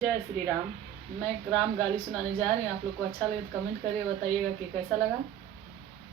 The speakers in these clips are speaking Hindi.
जय श्री राम। मैं राम गाली सुनाने जा रही हूँ। आप लोग को अच्छा लगे तो कमेंट करिए, बताइएगा कि कैसा लगा।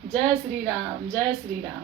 जय श्री राम, जय श्री राम।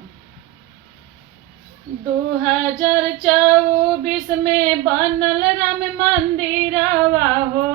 2024 में बनल राम मंदिरवा हो।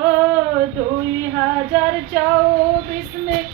2024 में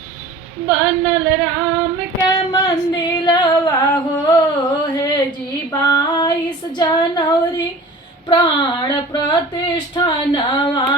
बनल राम के मंदिरवा हो। हे जी 22 जनवरी प्राण प्रतिष्ठा नवा।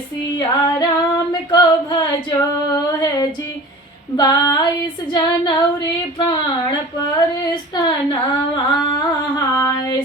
सिया राम को भजो है जी 22 जनवरी प्राण प्रतिष्ठा नवा।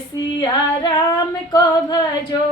सिया राम को भजो।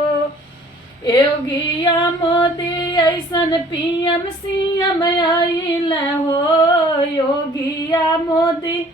योगिया मोदी ऐसन पीएम सीएम आइल हो। योगिया मोदी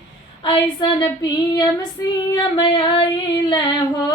ऐसन पीएम सीएम आइल हो।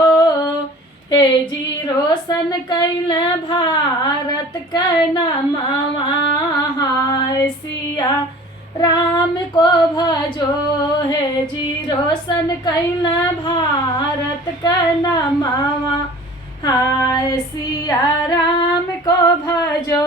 हे जी रोशन कैल भारत के नामवा। सिया राम को भजो हे जी रोशन कैल भारत के नामवा। सिया राम को भजो।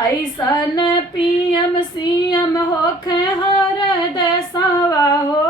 ऐसन पीएम सीएम होखे हर देशवा हो।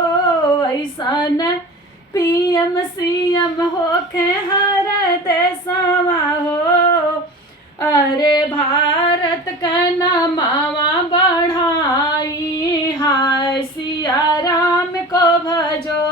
ऐसन पीएम सीएम होखे हर देशवा हो। अरे भारत का नामवा बढ़ाई। हाय सिया राम को भजो।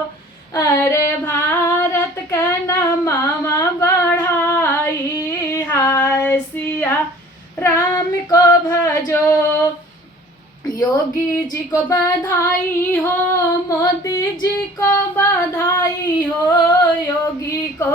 अरे भारत का नामवा बढ़ाई। हाय सिया राम को भजो। योगी जी को बधाई हो, मोदी जी को बधाई हो। योगी को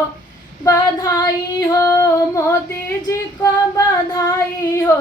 बधाई हो, मोदी जी को बधाई हो।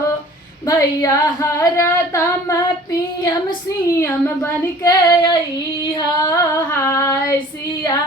भैया हरदम पीएम सीएम बन के आई। हाय सिया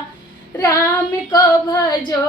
राम को भजो।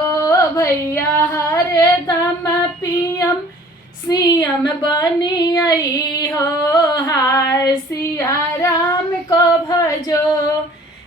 भैया हरदम पीएम सीएम बनी आई हो। हाय सिया राम को भजो।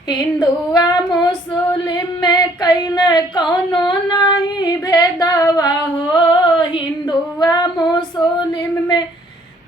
हिंदुआ मुस्लिम में कैल कौनो नहीं भेदवा हो। हिंदुआ मुस्लिम में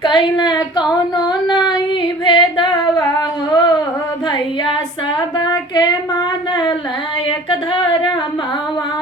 कैल कौनो नहीं भेदवा हो। भैया सब के मानल एक धर्मवा।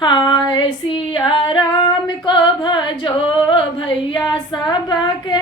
हाय सिया राम को भजो। भैया सब के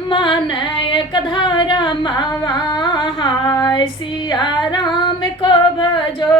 मान एक धर्मवा। हाय सिया राम को भजो।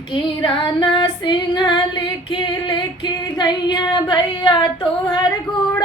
किरण सिंह लिखी लिखी गई है भैया तोहर गुण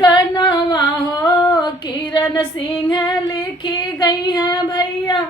गनवा हो। किरण सिंह लिखी गई है भैया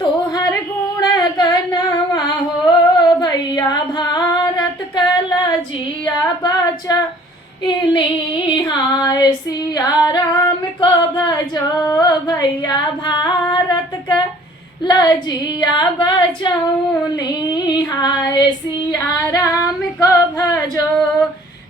तोहर गुण गनवा हो। भैया भारत का लजिया बचा इनी। हाय सिया राम को भजो। भैया भारत का लजिया बचौनी। हाय सिया राम को भजो।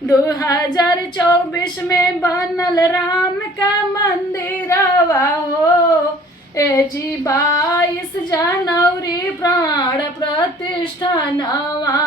2024 में बनल राम का मंदिरवा हो। ए जी 22 जनवरी प्राण प्रतिष्ठा नवा।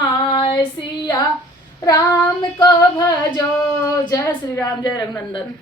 हाय सिया राम को भजो। जय श्री राम, जय रघुनंदन।